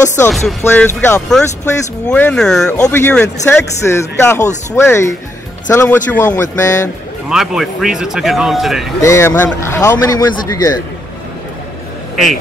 What's up, Super Players? We got first place winner over here in Texas. We got Josue. Tell him what you won with, man. My boy Frieza took it home today. Damn, how many wins did you get? 8.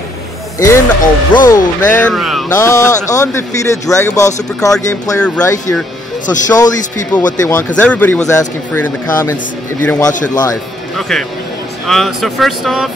In a row, man. In a row. Undefeated Dragon Ball Super card game player right here. So show these people what they want, because everybody was asking for it in the comments if you didn't watch it live. Okay. So first off,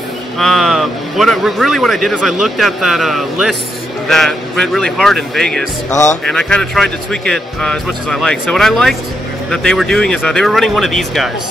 what I did is I looked at that list that went really hard in Vegas, and I kind of tried to tweak it as much as I liked. So what I liked that they were doing is they were running one of these guys.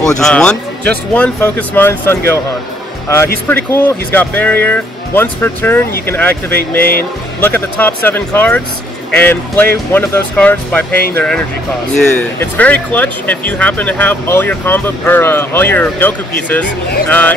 Oh, just one? Just one Focus Mind Sun Gohan. He's pretty cool. He's got barrier. Once per turn, you can activate main, look at the top 7 cards, and play one of those cards by paying their energy cost. Yeah. It's very clutch if you happen to have all your combo or all your Goku pieces,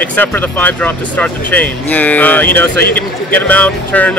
except for the 5-drop to start the chain. Yeah. You know, so you can get them out turn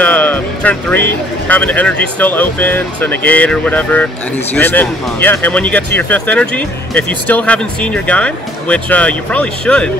3, having the energy still open to negate or whatever. And he's useful. And then, yeah, and when you get to your 5th energy, if you still haven't seen your guy, which you probably should,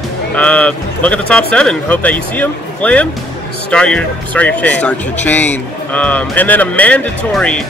look at the top 7. Hope that you see him, play him. Start your chain. Start your chain. And then a mandatory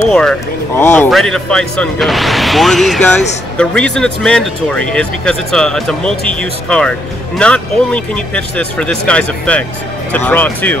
4 of Ready to Fight Son Goku. 4 of these guys? The reason it's mandatory is because it's a multi-use card. Not only can you pitch this for this guy's effect to draw 2,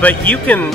but you can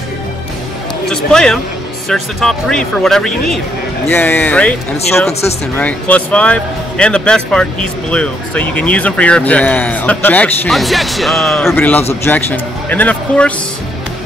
just play him, search the top 3 for whatever you need. Yeah. Right? And it's so consistent, right? +5, and the best part, he's blue, so you can use him for your objections. Yeah, objection. Objection! Everybody loves objection. And then, of course,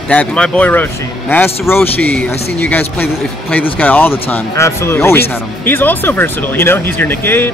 Dabby. my boy Roshi. Master Roshi. I seen you guys play this guy all the time. Absolutely. You always had him. He's also versatile. You know, he's your negate,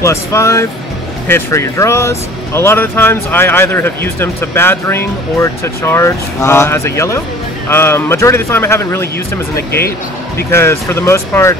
+5, pitch for your draws. A lot of the times, I either have used him to bad ring or to charge as a yellow. Majority of the time I haven't really used him as a negate because for the most part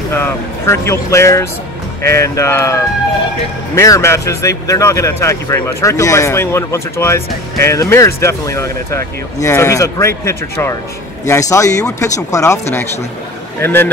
Hercule players and mirror matches, they're not going to attack you very much. Hercule might swing once or twice, and the mirror is definitely not going to attack you. So he's a great pitch or charge. Yeah, I saw you would pitch him quite often actually. And then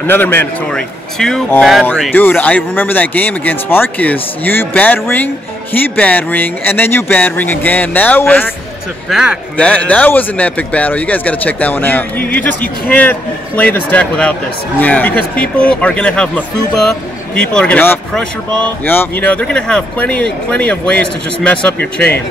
another mandatory, 2 bad rings. Dude, I remember that game against Marcus. You bad ring, he bad ring, and then you bad ring again. That was to back, man. That was an epic battle. You guys got to check that one out. You can't play this deck without this. Yeah. Because people are going to have Mafuba, people are going to have Crusher Ball. You know, they're going to have plenty of ways to just mess up your chain.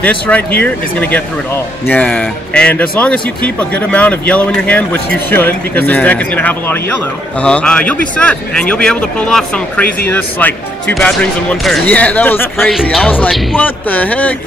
This right here is going to get through it all. Yeah. And as long as you keep a good amount of yellow in your hand, which you should, because this deck is going to have a lot of yellow, you'll be set, and you'll be able to pull off some craziness like 2 bad rings in 1 turn. Yeah, that was crazy. I was like, what the heck?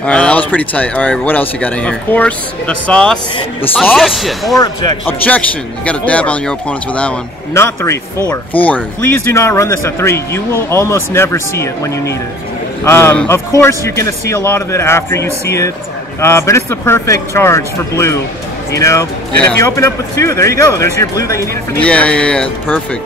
All right, that was pretty tight. All right, what else you got in here? Of course, the sauce. The sauce? Objection. 4 objections. Objection. You got to dab on your opponents with that one. Not 3, 4. 4. Please do not run this at 3. You will almost never see it when you need it. Of course, you're going to see a lot of it after you see it, but it's the perfect charge for blue, you know? And if you open up with 2, there you go. There's your blue that you needed for the Yeah, perfect.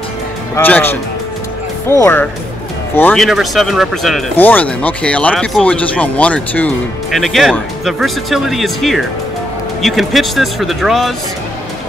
Objection. 4. 4? Universe 7 representative. 4 of them. Okay, a lot of people would just run 1 or 2. And again, the versatility is here. You can pitch this for the draws,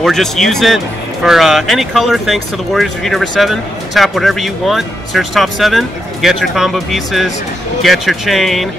or just use it for any color thanks to the Warriors of Universe 7. Tap whatever you want, search top 7, get your combo pieces, get your chain,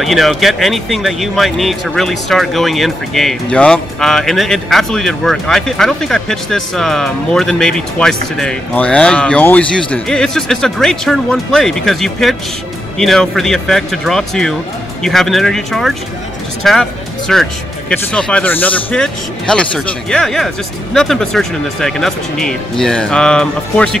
you know, get anything that you might need to really start going in for game. And it absolutely did work. I don't think I pitched this more than maybe twice today. Oh yeah, you always used it. It's a great turn 1 play because you pitch, you know, for the effect to draw 2. You have an energy charge, just tap, search. Get yourself either another pitch. Hella searching. Yeah, it's just nothing but searching in this deck, and that's what you need. Yeah. Of course, you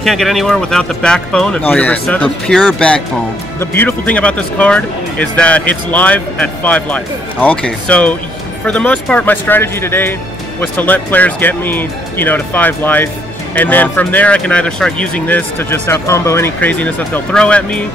can't get anywhere without the backbone of Universe 7. The pure backbone. The beautiful thing about this card is that it's live at 5 life. Okay. So, for the most part, my strategy today was to let players get me, you know, to 5 life, and then from there I can either start using this to just out-combo any craziness that they'll throw at me,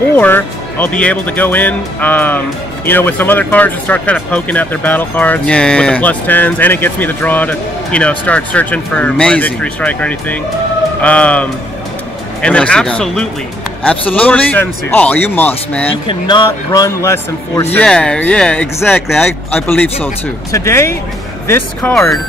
or I'll be able to go in, you know, with some other cards and start kind of poking at their battle cards with the +10s, and it gets me the draw to, you know, start searching for my victory strike or anything. And then absolutely. 4 Sensu. Oh, you must, man. You cannot run less than 4 Sensu. Yeah, exactly. I believe so too. Today, this card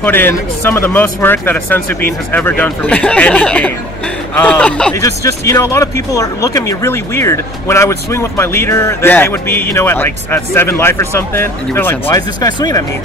put in some of the most work that a Sensu Bean has ever done for me in any game. It's just you know, a lot of people look at me really weird when I would swing with my leader. They would be, you know, at 7 life or something. And they're like, why is this guy swinging at me?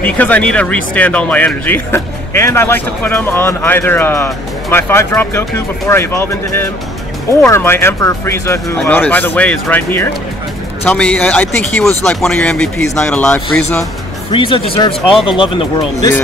because I need to restand all my energy. And I like to put him on either my 5-drop Goku before I evolve into him, or my Emperor Frieza, who, by the way, is right here. Tell me, I think he was like one of your MVPs, not gonna lie, Frieza. Frieza deserves all the love in the world. This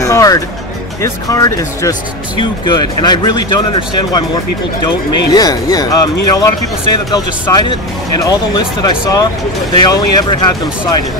card is just too good, and I really don't understand why more people don't main it. You know, a lot of people say that they'll just side it, and all the lists that I saw, they only ever had them sided.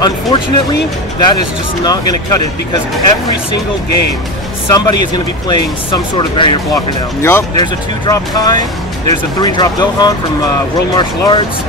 Unfortunately, that is just not going to cut it, because every single game, somebody is going to be playing some sort of barrier blocker now. There's a 2-drop Kai, there's a 3-drop Gohan from World Martial Arts.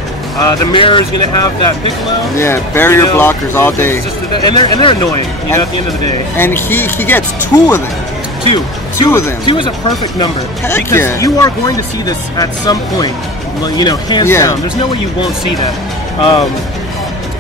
The mirror is going to have that Piccolo. Barrier blockers all day. And they're annoying, you know, at the end of the day. And he gets 2 of them. Two of them. 2 is a perfect number. Heck because you are going to see this at some point, you know, hands down. There's no way you won't see that.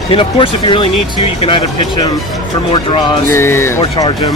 And of course, if you really need to, you can either pitch him for more draws or charge him.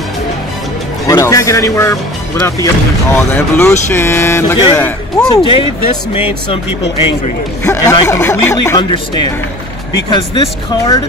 And you can't get anywhere without the evolution. Oh, the evolution! Look at that! Woo. Today, this made some people angry, and I completely understand, because this card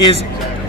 is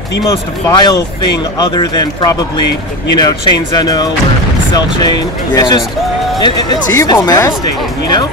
the most vile thing other than probably, you know, Chain Zeno or Cell Chain. It's just it's evil, man. Devastating, you know.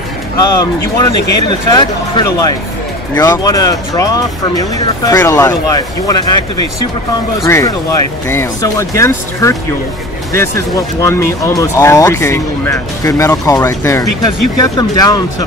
You want to negate an attack? Crit a life. You want to draw from your leader effect? Crit a life. You want to activate super combos? Crit a life. Damn. So against Hercule, this is what won me almost every single match. Good metal call right there. Because you get them down to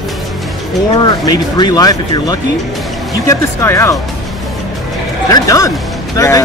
4, maybe 3 life if you're lucky. You get this guy out, they're done.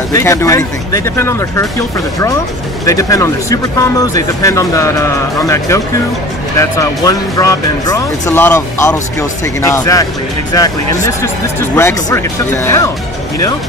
They can't do anything. They depend on their Hercule for the draw. They depend on their super combos. They depend on that Goku. That's 1-drop and draw. It's a lot of auto skills taken out. Exactly. And this just puts it to work. It shuts it down. You know.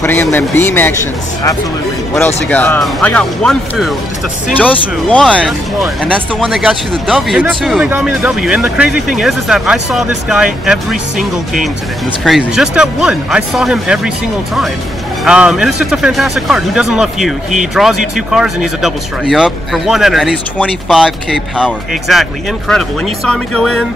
Putting in them beam actions. Absolutely. What else you got? I got 1 Fu, just a single Just Fu. one. Just one. And that's the one that got you the W and that's the one that got me the W. And the crazy thing is that I saw this guy every single game today. That's crazy. Just at 1, I saw him every single time. And it's just a fantastic card. Who doesn't love Fu? He draws you 2 cards and he's a double strike. For 1 energy. And he's 25k power. Exactly. Incredible. And you saw me go in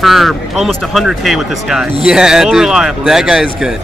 for almost 100k with this guy. Yeah, dude, reliable. That guy is good.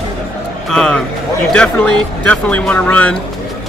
You definitely want to run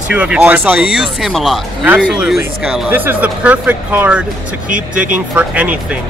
2 of your. Oh, I saw you used him a lot. Absolutely. You used this guy a lot. This is the perfect card to keep digging for anything.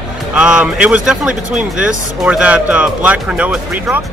It was definitely between this or that Black Cronoa 3-drop.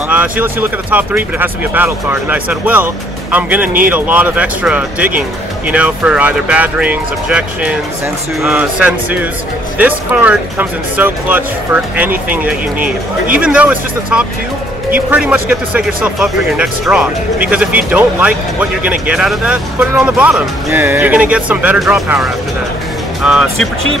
She lets you look at the top 3, but it has to be a battle card. And I said, well, I'm going to need a lot of extra digging, you know, for either bad rings, objections, sensus. This card comes in so clutch for anything that you need. Even though it's just the top 2, you pretty much get to set yourself up for your next draw. Because if you don't like what you're going to get out of that, put it on the bottom. You're going to get some better draw power after that. Super cheap.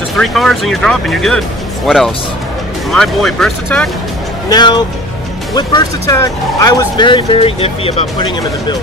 Just 3 cards and you're dropping, you're good. What else? My boy, Burst Attack. Now, with Burst Attack, I was very, very iffy about putting him in the build.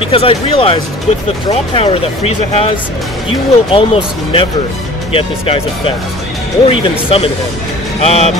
Because I realized with the draw power that Frieza has, you will almost never get this guy's effect, or even summon him.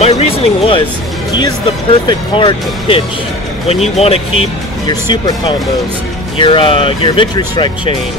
My reasoning was, he is the perfect card to pitch when you want to keep your super combos, your Victory Strike chain,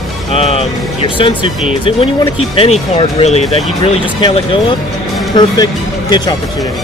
your Sensu beans. When you want to keep any card really that you really just can't let go of, perfect pitch opportunity.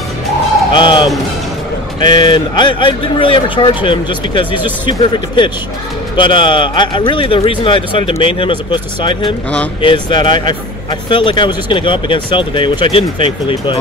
And I didn't really ever charge him just because he's just too perfect to pitch. But I really, the reason I decided to main him as opposed to side him is that I felt like I was just going to go up against Cell today, which I didn't, thankfully. But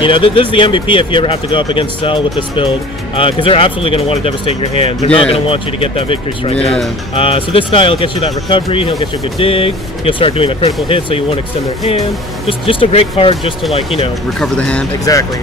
you know, this is the MVP if you ever have to go up against Cell with this build, because they're absolutely going to want to devastate your hand. They're not going to want you to get that Victory Strike out. So this guy will get you that recovery. He'll get you a good dig. He'll start doing a critical hit, so you won't extend their hand. Just a great card, just to, like, you know, recover the hand. Exactly.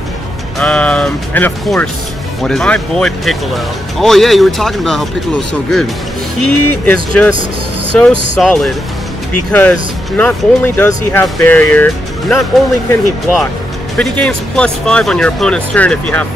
And of course, what is my boy Piccolo. Oh yeah, you were talking about how Piccolo is so good. He is just so solid because not only does he have barrier, not only can he block, but he gains +5 on your opponent's turn if you have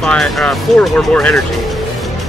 4 or more energy.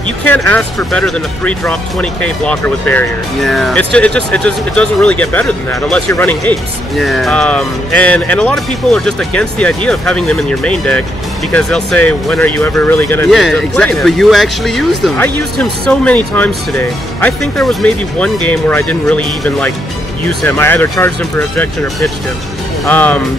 You can't ask for better than a 3-drop 20k blocker with barrier. Yeah. It doesn't really get better than that unless you're running apes. Yeah. And a lot of people are just against the idea of having them in your main deck because they'll say, when are you ever really gonna exactly. But you actually used them. I used him so many times today. I think there was maybe 1 game where I didn't really even like use him. I either charged him for objection or pitched him.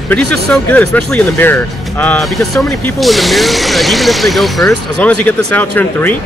But he's just so good, especially in the mirror. Because so many people in the mirror, even if they go first, as long as you get this out turn 3,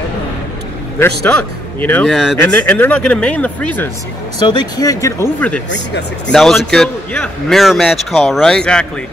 they're stuck. you know? Yeah, and they're not going to main the Friezas, so they can't get over this. That was a good mirror match call, right? Exactly.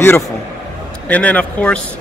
Beautiful. And then, of course,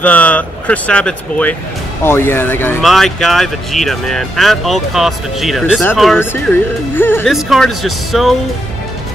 the Chris Sabat's boy. Oh, yeah, that guy. My guy, Vegeta, man. At all costs, Vegeta. Chris Sabat was here, yeah. This card is just so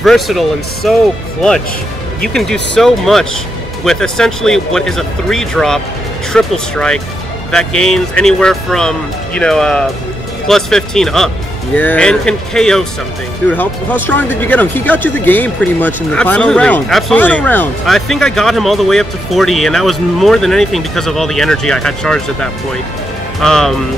versatile and so clutch. You can do so much with essentially what is a 3-drop triple strike that gains anywhere from, you know, plus 15 up. Yeah. And can KO something. Dude, how strong did you get him? He got you the game pretty much in the final round. Absolutely. Final round. I think I got him all the way up to 40, and that was more than anything because of all the energy I had charged at that point.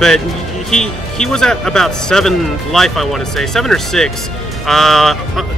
But he was at about 7 life, I want to say. 7 or 6.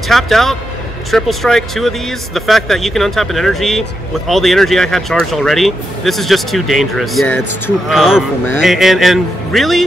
Tapped out. Triple strike, 2 of these. The fact that you can untap an energy with all the energy I had charged already, this is just too dangerous. Yeah, it's too powerful, man. And really,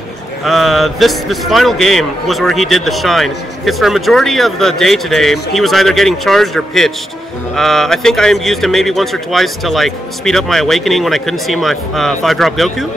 this final game was where he did the shine. Because for a majority of the day today, he was either getting charged or pitched. I think I used him maybe once or twice to like speed up my awakening when I couldn't see my 5-drop Goku.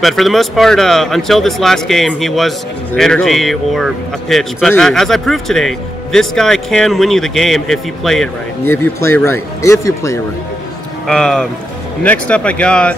But for the most part, until this last game, he was energy or a pitch. But as I proved today, this guy can win you the game if you play it right. If you play it right. If you play it right. Next up, I got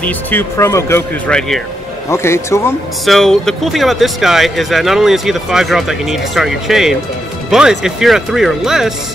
these 2 promo Gokus right here. Okay, 2 of them? So the cool thing about this guy is that not only is he the 5-drop that you need to start your chain, but if you're at 3 or less,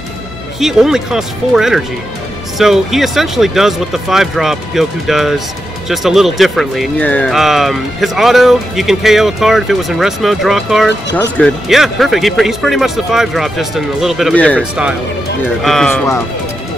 he only costs 4 energy. So he essentially does what the 5-drop Goku does, just a little differently. Yeah. His auto, you can KO a card if it was in rest mode, draw a card. That's good. Yeah, perfect. He's pretty much the 5-drop, just in a little bit of a different style. Yeah, wow.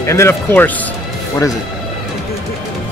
And then, of course... What is it?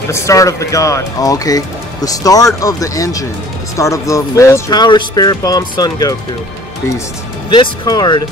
The start of the god. Oh, okay. The start of the engine. The start of the Full power Spirit Bomb Son Goku. Beast. This card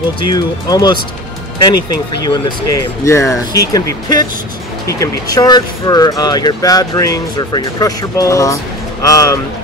will do almost anything for you in this game. Yeah. He can be pitched. He can be charged for your bad rings or for your crusher balls.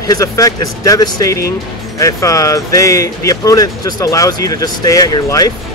His effect is devastating. If the opponent just allows you to just stay at your life,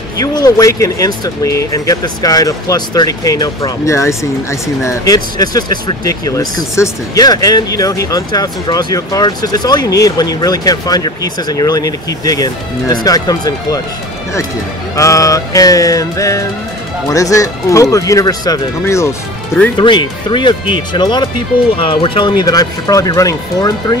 you will awaken instantly and get this guy to plus 30k no problem. Yeah, I seen that. It's ridiculous. It's consistent. Yeah, and you know he untaps and draws you a card. It's all you need when you really can't find your pieces and you really need to keep digging. Yeah. This guy comes in clutch. Heck yeah. And then. What is it? Ooh. Hope of Universe 7. How many of those? 3? 3 of each. And a lot of people were telling me that I should probably be running 4 and 3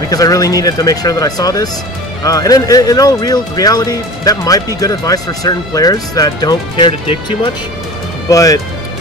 because I really needed to make sure that I saw this. And in all reality, that might be good advice for certain players that don't care to dig too much. But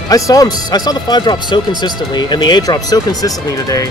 I saw the 5-drop so consistently and the 8-drop so consistently today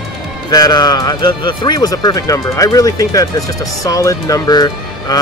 that the 3 was a perfect number. I really think that it's just a solid number.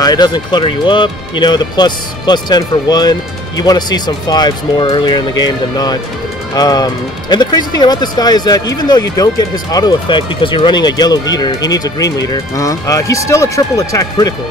It doesn't clutter you up. You know, the plus 10 for 1. You want to see some 5s more earlier in the game than not. And the crazy thing about this guy is that even though you don't get his auto effect because you're running a yellow leader, he needs a green leader, he's still a triple attack critical.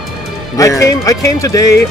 Yeah. I came today.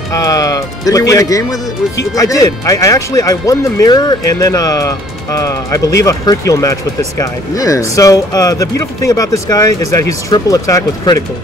Did you win a game with it? I did. I won the mirror and then I believe a Hercule match with this guy. Yeah. So the beautiful thing about this guy is that he's triple attack with critical.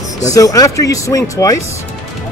So after you swing twice,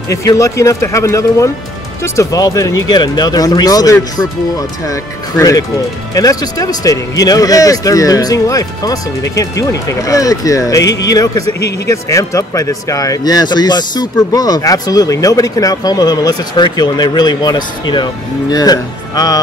if you're lucky enough to have another one, just evolve it and you get another 3 swings. Triple attack critical. And that's just devastating. You know, they're losing life constantly. They can't do anything about it. Yeah. You know, because he gets amped up by this guy. Yeah, so he's super buff. Absolutely. Nobody can out-combo him unless it's Hercule and they really want us, you know. Yeah.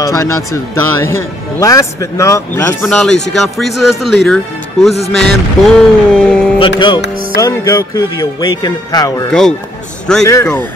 Try not to die. Last but not least. You got Frieza as the leader. Who's his man? Boom. The GOAT. Son Goku, the awakened power. GOAT. Straight GOAT.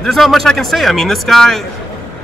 There's not much I can say. I mean, this guy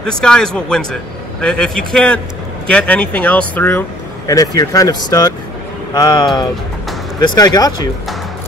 is what wins it. If you can't get anything else through, and if you're kind of stuck, this guy got you.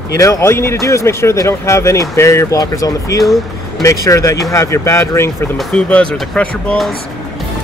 You know, all you need to do is make sure they don't have any barrier blockers on the field. Make sure that you have your bad ring for the Mafubas or the Crusher Balls.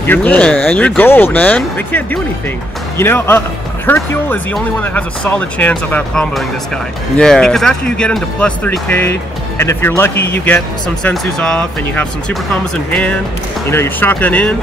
You're gold. Yeah, and you're gold, man. They can't do anything. You know, Hercule is the only one that has a solid chance of out-comboing this guy. Yeah. Because after you get into plus 30k, and if you're lucky, you get some sensus off, and you have some super combos in hand, you know, your shotgun in,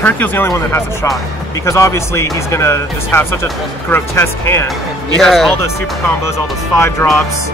Hercule's the only one that has a shot. Because obviously, he's going to just have such a grotesque hand. He has all those super combos, all those 5-drops.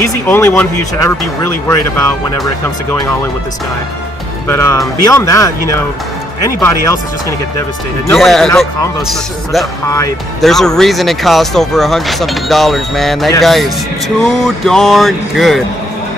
He's the only one who you should ever be really worried about whenever it comes to going all in with this guy. But beyond that, you know, anybody else is just going to get devastated. Nobody can out-combo such a high There's power. a reason it costs over $100-something, man. That guy is too darn good.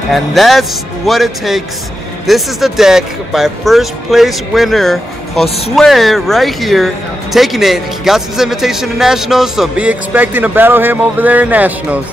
And that's what it takes. This is the deck by first place winner, Josue, right here, taking it. He got his invitation to Nationals, so be expecting to battle him over there in Nationals.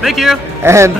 Thank you. And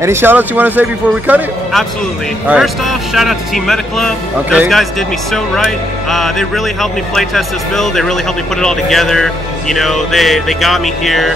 any shout outs you want to say before we cut it? Absolutely. First off, shout out to Team Meta Club. Those guys did me so right. They really helped me play test this build. They really helped me put it all together. You know, they got me here.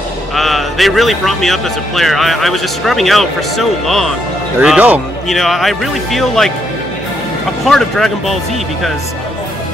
They really brought me up as a player. I was just scrubbing out for so long. There you go. You know, I really feel like a part of Dragon Ball Z because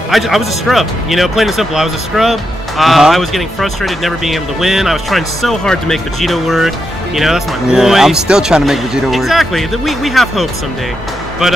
I was a scrub. You know, plain and simple, I was a scrub. I was getting frustrated never being able to win. I was trying so hard to make Vegeta work. You know, that's my boy. I'm still trying to make Vegeta work. Exactly. We have hope someday. But,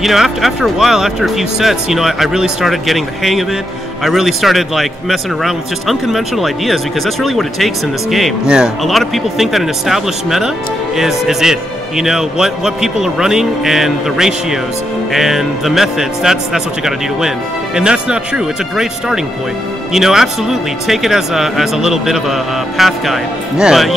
you know, after a while, after a few sets, you know, I really started getting the hang of it. I really started, like, messing around with just unconventional ideas because that's really what it takes in this game. Yeah. A lot of people think that an established meta is it. You know, what people are running and the ratios and the methods, that's what you got to do to win. And that's not true. It's a great starting point. You know, absolutely, take it as a little bit of a path guide. Yeah. But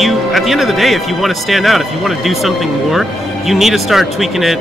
you, at the end of the day, if you want to stand out, if you want to do something more, you need to start tweaking it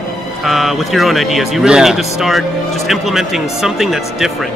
with your own ideas. You really need to start just implementing something that's different.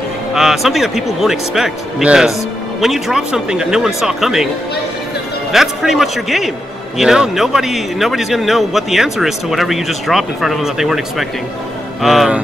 Something that people won't expect. Because when you drop something that no one saw coming, that's pretty much your game. You know, nobody's going to know what the answer is to whatever you just dropped in front of them that they weren't expecting.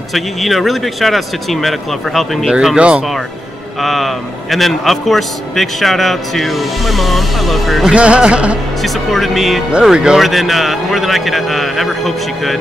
So, you know, really big shout-outs to Team Meta Club for helping me come this far. And then, of course, big shout-out to my mom. I love her. She's awesome. She supported me more than I could ever hope she could.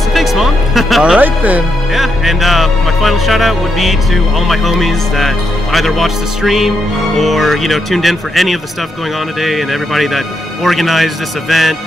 So thanks, Mom. All right, then. Yeah, and my final shout-out would be to all my homies that either watched the stream or, you know, tuned in for any of the stuff going on today, and everybody that organized this event.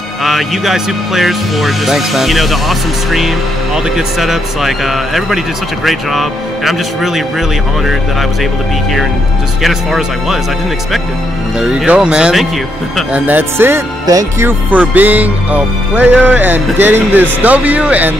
You guys, Super Players, for just, you know, the awesome stream, all the good setups. Like, everybody did such a great job, and I'm just really, really honored that I was able to be here and just get as far as I was. I didn't expect it. There you go, man. So thank you. And that's it. Thank you for being a player and getting this W. And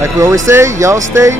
like we always say, y'all stay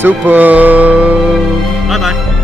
super. Bye-bye.